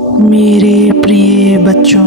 मेरे प्रिय बच्चों,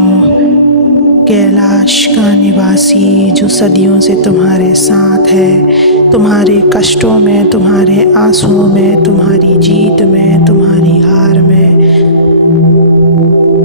कैलाश का निवासी जो सदियों से तुम्हारे साथ है, तुम्हारे कष्टों में, तुम्हारे आंसुओं में, तुम्हारी जीत में, तुम्हारी हार में,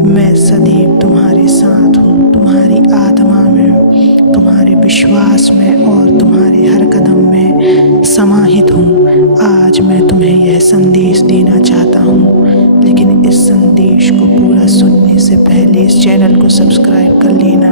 मैं सदैव तुम्हारे साथ हूँ। तुम्हारी आत्मा में, तुम्हारे विश्वास में और तुम्हारे हर कदम में समाहित हूँ। आज मैं तुम्हें यह संदेश देना चाहता हूँ, लेकिन इस संदेश को पूरा सुनने से पहले इस चैनल को सब्सक्राइब कर लेना,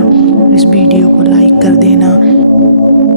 इस वीडियो को लाइक कर देना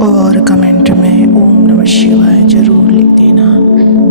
और कमेंट में ओम नमः शिवाय जरूर लिख देना।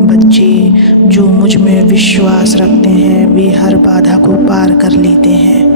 बच्चे जो मुझ में विश्वास रखते हैं वे हर बाधा को पार कर लेते हैं।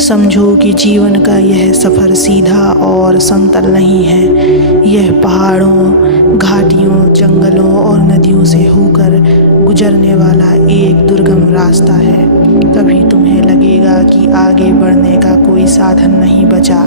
समझो कि जीवन का यह सफ़र सीधा और समतल नहीं है। यह पहाड़ों, घाटियों, जंगलों और नदियों से होकर गुजरने वाला एक दुर्गम रास्ता है। कभी तुम्हें लगेगा कि आगे बढ़ने का कोई साधन नहीं बचा,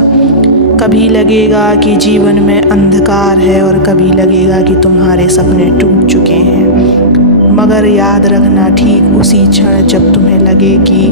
कभी लगेगा कि जीवन में अंधकार है और कभी लगेगा कि तुम्हारे सपने टूट चुके हैं। मगर याद रखना, ठीक उसी क्षण जब तुम्हें लगे कि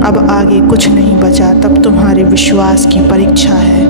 अब आगे कुछ नहीं बचा, तब तुम्हारे विश्वास की परीक्षा है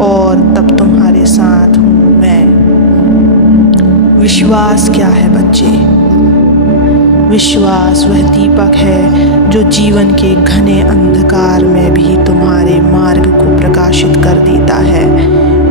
और तब तुम्हारे साथ हूँ मैं। विश्वास क्या है बच्चे? विश्वास वह दीपक है जो जीवन के घने अंधकार में भी तुम्हारे मार्ग को प्रकाशित कर देता है।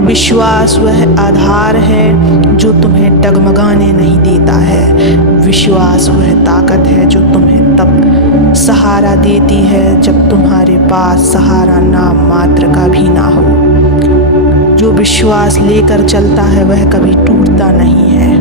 विश्वास वह आधार है जो तुम्हें डगमगाने नहीं देता है। विश्वास वह ताकत है जो तुम्हें तब सहारा देती है जब तुम्हारे पास सहारा नाम मात्र का भी ना हो। जो विश्वास लेकर चलता है वह कभी टूटता नहीं है,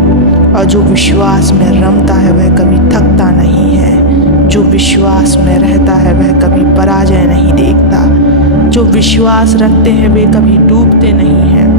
और जो विश्वास में रमता है वह कभी थकता नहीं है। जो विश्वास में रहता है वह कभी पराजय नहीं देखता। जो विश्वास रखते हैं वे कभी डूबते नहीं हैं।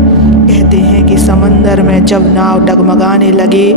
कहते हैं कि समंदर में जब नाव डगमगाने लगे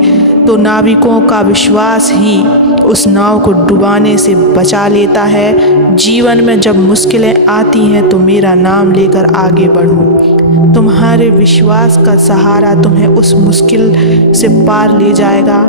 तो नाविकों का विश्वास ही उस नाव को डुबाने से बचा लेता है। जीवन में जब मुश्किलें आती हैं तो मेरा नाम लेकर आगे बढ़ो। तुम्हारे विश्वास का सहारा तुम्हें उस मुश्किल से पार ले जाएगा।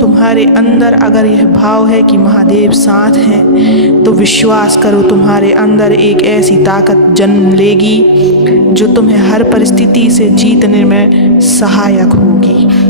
तुम्हारे अंदर अगर यह भाव है कि महादेव साथ हैं, तो विश्वास करो तुम्हारे अंदर एक ऐसी ताकत जन्म लेगी जो तुम्हें हर परिस्थिति से जीतने में सहायक होगी।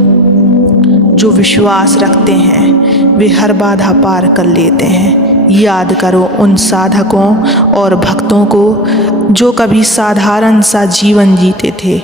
जो विश्वास रखते हैं वे हर बाधा पार कर लेते हैं। याद करो उन साधकों और भक्तों को जो कभी साधारण सा जीवन जीते थे,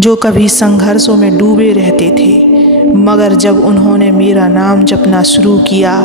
जो कभी संघर्षों में डूबे रहते थे, मगर जब उन्होंने मेरा नाम जपना शुरू किया,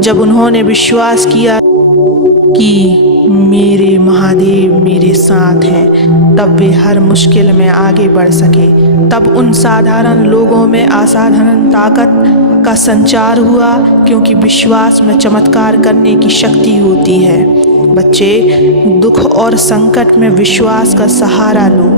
जब उन्होंने विश्वास किया कि मेरे महादेव मेरे साथ हैं, तब वे हर मुश्किल में आगे बढ़ सके। तब उन साधारण लोगों में असाधारण ताकत का संचार हुआ, क्योंकि विश्वास में चमत्कार करने की शक्ति होती है। बच्चे, दुख और संकट में विश्वास का सहारा लो।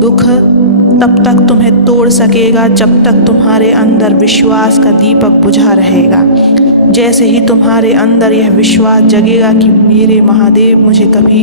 दुख तब तक तुम्हें तोड़ सकेगा जब तक तुम्हारे अंदर विश्वास का दीपक बुझा रहेगा। जैसे ही तुम्हारे अंदर यह विश्वास जगेगा कि मेरे महादेव मुझे कभी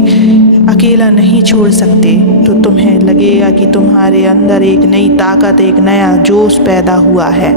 अकेला नहीं छोड़ सकते, तो तुम्हें लगेगा कि तुम्हारे अंदर एक नई ताकत, एक नया जोश पैदा हुआ है।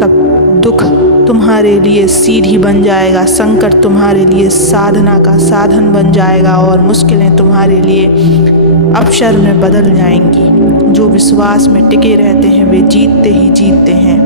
तब दुख तुम्हारे लिए सीढ़ी बन जाएगा, संकट तुम्हारे लिए साधना का साधन बन जाएगा और मुश्किलें तुम्हारे लिए अवसर में बदल जाएंगी। जो विश्वास में टिके रहते हैं वे जीतते ही जीतते हैं।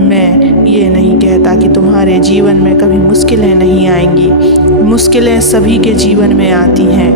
मैं ये नहीं कहता कि तुम्हारे जीवन में कभी मुश्किलें नहीं आएंगी। मुश्किलें सभी के जीवन में आती हैं।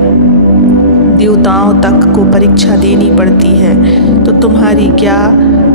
देवताओं तक को परीक्षा देनी पड़ती है, तो तुम्हारी क्या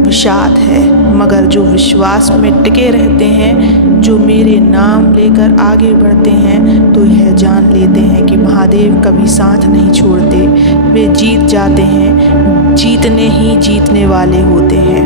विषाद है। मगर जो विश्वास में टिके रहते हैं, जो मेरे नाम लेकर आगे बढ़ते हैं, तो यह जान लेते हैं कि महादेव कभी साथ नहीं छोड़ते। वे जीत जाते हैं, जीतने ही जीतने वाले होते हैं।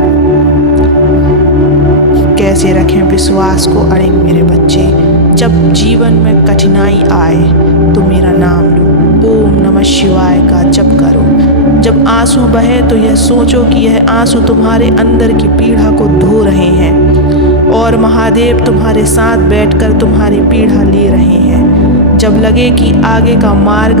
कैसे रखें विश्वास को अड़िग मेरे बच्चे? जब जीवन में कठिनाई आए तो मेरा नाम लो, ओम नमः शिवाय का जप करो। जब आंसू बहे तो यह सोचो कि यह आंसू तुम्हारे अंदर की पीड़ा को धो रहे हैं और महादेव तुम्हारे साथ बैठकर तुम्हारी पीड़ा ले रहे हैं। जब लगे कि आगे का मार्ग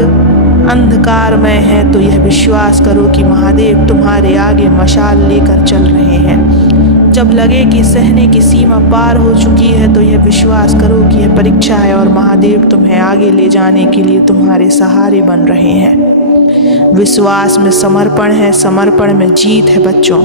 अंधकारमय है तो यह विश्वास करो कि महादेव तुम्हारे आगे मशाल लेकर चल रहे हैं। जब लगे कि सहने की सीमा पार हो चुकी है तो यह विश्वास करो कि यह परीक्षा है और महादेव तुम्हें आगे ले जाने के लिए तुम्हारे सहारे बन रहे हैं। विश्वास में समर्पण है, समर्पण में जीत है बच्चों।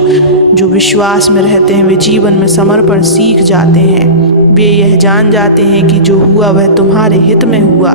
जो विश्वास में रहते हैं वे जीवन में समर्पण सीख जाते हैं। वे यह जान जाते हैं कि जो हुआ वह तुम्हारे हित में हुआ,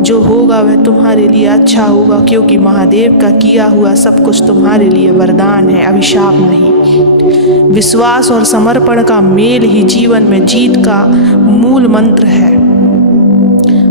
जो होगा वह तुम्हारे लिए अच्छा होगा, क्योंकि महादेव का किया हुआ सब कुछ तुम्हारे लिए वरदान है, अभिशाप नहीं। विश्वास और समर्पण का मेल ही जीवन में जीत का मूल मंत्र है।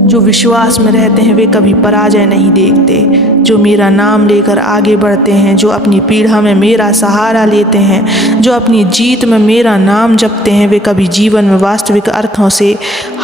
जो विश्वास में रहते हैं वे कभी पराजय नहीं देखते। जो मेरा नाम लेकर आगे बढ़ते हैं, जो अपनी पीड़ा में मेरा सहारा लेते हैं, जो अपनी जीत में मेरा नाम जपते हैं, वे कभी जीवन में वास्तविक अर्थों से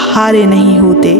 हारे नहीं होते।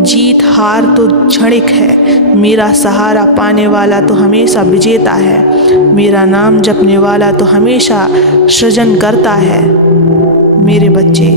जीत हार तो क्षणिक है, मेरा सहारा पाने वाला तो हमेशा विजेता है। मेरा नाम जपने वाला तो हमेशा सृजन करता है। मेरे बच्चे,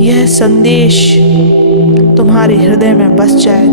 यह संदेश तुम्हारे हृदय में बस जाए।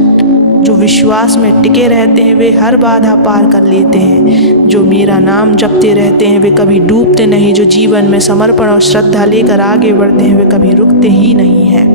जो विश्वास में टिके रहते हैं वे हर बाधा पार कर लेते हैं। जो मेरा नाम जपते रहते हैं वे कभी डूबते नहीं। जो जीवन में समर्पण और श्रद्धा लेकर आगे बढ़ते हैं वे कभी रुकते ही नहीं हैं।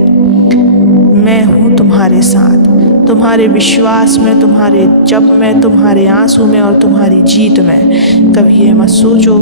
मैं हूँ तुम्हारे साथ, तुम्हारे विश्वास में, तुम्हारे जप में, तुम्हारे आंसू में और तुम्हारी जीत में। कभी ये मत सोचो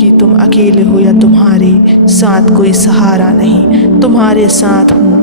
कि तुम अकेले हो या तुम्हारे साथ कोई सहारा नहीं। तुम्हारे साथ हूँ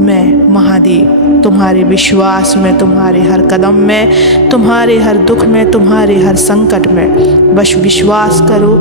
मैं महादेव, तुम्हारे विश्वास में, तुम्हारे हर कदम में, तुम्हारे हर दुख में, तुम्हारे हर संकट में। बस विश्वास करो,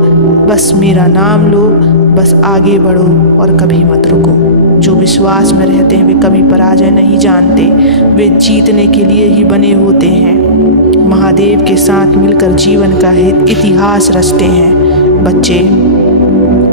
बस मेरा नाम लो, बस आगे बढ़ो और कभी मत रुको। जो विश्वास में रहते हैं वे कभी पराजय नहीं जानते, वे जीतने के लिए ही बने होते हैं। महादेव के साथ मिलकर जीवन का इतिहास रचते हैं। बच्चे,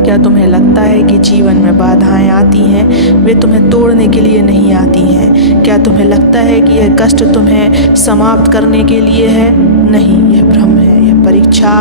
क्या तुम्हें लगता है कि जीवन में बाधाएं आती हैं वे तुम्हें तोड़ने के लिए नहीं आती हैं? क्या तुम्हें लगता है कि यह कष्ट तुम्हें समाप्त करने के लिए है? नहीं, यह भ्रम है। यह परीक्षा,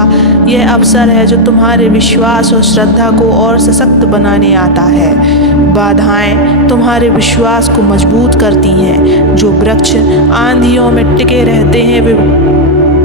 यह अवसर है जो तुम्हारे विश्वास और श्रद्धा को और सशक्त बनाने आता है। बाधाएं तुम्हारे विश्वास को मजबूत करती हैं। जो वृक्ष आंधियों में टिके रहते हैं वे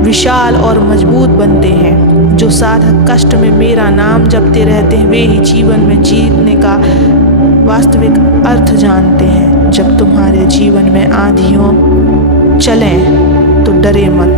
विशाल और मजबूत बनते हैं। जो साधक कष्ट में मेरा नाम जपते रहते हैं वे ही जीवन में जीतने का वास्तविक अर्थ जानते हैं। जब तुम्हारे जीवन में आंधियों चलें तो डरे मत,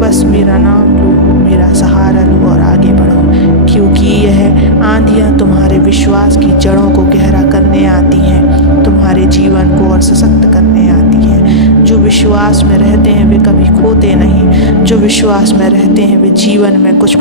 बस मेरा नाम लो, मेरा सहारा लो और आगे बढ़ो, क्योंकि यह आंधियाँ तुम्हारे विश्वास की जड़ों को गहरा करने आती हैं, तुम्हारे जीवन को और सशक्त करने आती हैं। जो विश्वास में रहते हैं वे कभी खोते नहीं। जो विश्वास में रहते हैं वे जीवन में कुछ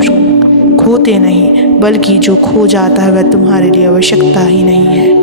खोते नहीं, बल्कि जो खो जाता है वह तुम्हारे लिए आवश्यकता ही नहीं है।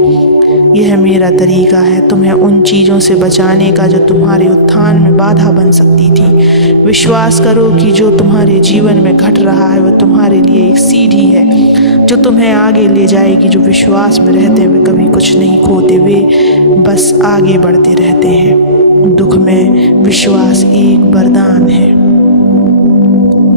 यह मेरा तरीका है तुम्हें उन चीज़ों से बचाने का जो तुम्हारे उत्थान में बाधा बन सकती थी। विश्वास करो कि जो तुम्हारे जीवन में घट रहा है वह तुम्हारे लिए एक सीढ़ी है जो तुम्हें आगे ले जाएगी। जो विश्वास में रहते हुए कभी कुछ नहीं खोते, वे बस आगे बढ़ते रहते हैं। दुख में विश्वास एक वरदान है।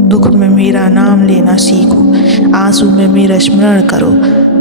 दुख में मेरा नाम लेना सीखो, आंसू में मेरा स्मरण करो,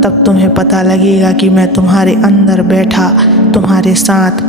तब तुम्हें पता लगेगा कि मैं तुम्हारे अंदर बैठा तुम्हारे साथ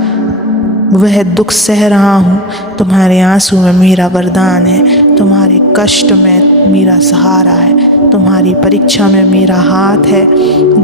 वह दुख सह रहा हूँ। तुम्हारे आंसू में मेरा वरदान है, तुम्हारे कष्ट में मेरा सहारा है, तुम्हारी परीक्षा में मेरा हाथ है।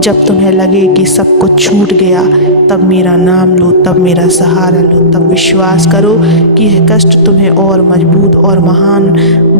जब तुम्हें लगे कि सब कुछ छूट गया तब मेरा नाम लो, तब मेरा सहारा लो, तब विश्वास करो कि यह कष्ट तुम्हें और मजबूत और महान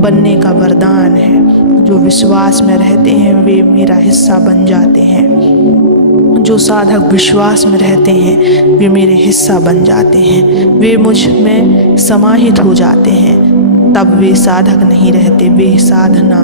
बनने का वरदान है। जो विश्वास में रहते हैं वे मेरा हिस्सा बन जाते हैं। जो साधक विश्वास में रहते हैं वे मेरे हिस्सा बन जाते हैं, वे मुझ में समाहित हो जाते हैं। तब वे साधक नहीं रहते, वे साधना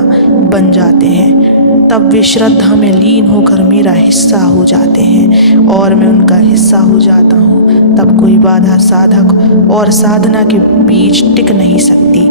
बन जाते हैं। तब वे श्रद्धा में लीन होकर मेरा हिस्सा हो जाते हैं और मैं उनका हिस्सा हो जाता हूँ। तब कोई बाधा साधक और साधना के बीच टिक नहीं सकती।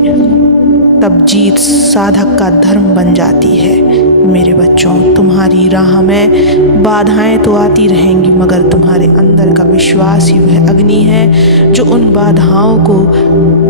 तब जीत साधक का धर्म बन जाती है। मेरे बच्चों, तुम्हारी राह में बाधाएं तो आती रहेंगी, मगर तुम्हारे अंदर का विश्वास ही वह अग्नि है जो उन बाधाओं को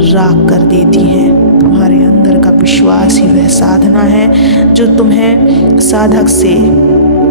राख कर देती है। तुम्हारे अंदर का विश्वास ही वह साधना है जो तुम्हें साधक से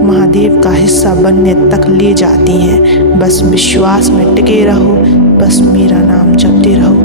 महादेव का हिस्सा बनने तक ले जाती है। बस विश्वास में टिके रहो, बस मेरा नाम जपते रहो,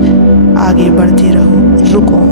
आगे बढ़ते रहो, रुको मत।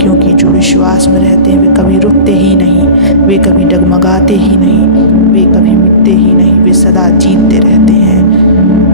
क्योंकि जो विश्वास में रहते हैं वे कभी रुकते ही नहीं, वे कभी डगमगाते ही नहीं, वे कभी मिटते ही नहीं, वे सदा जीतते रहते हैं।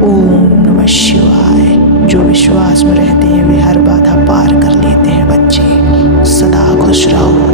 ओम नमः शिवाय। जो विश्वास में रहते हैं वे हर बाधा पार कर लेते हैं बच्चे। सदा खुश रहो।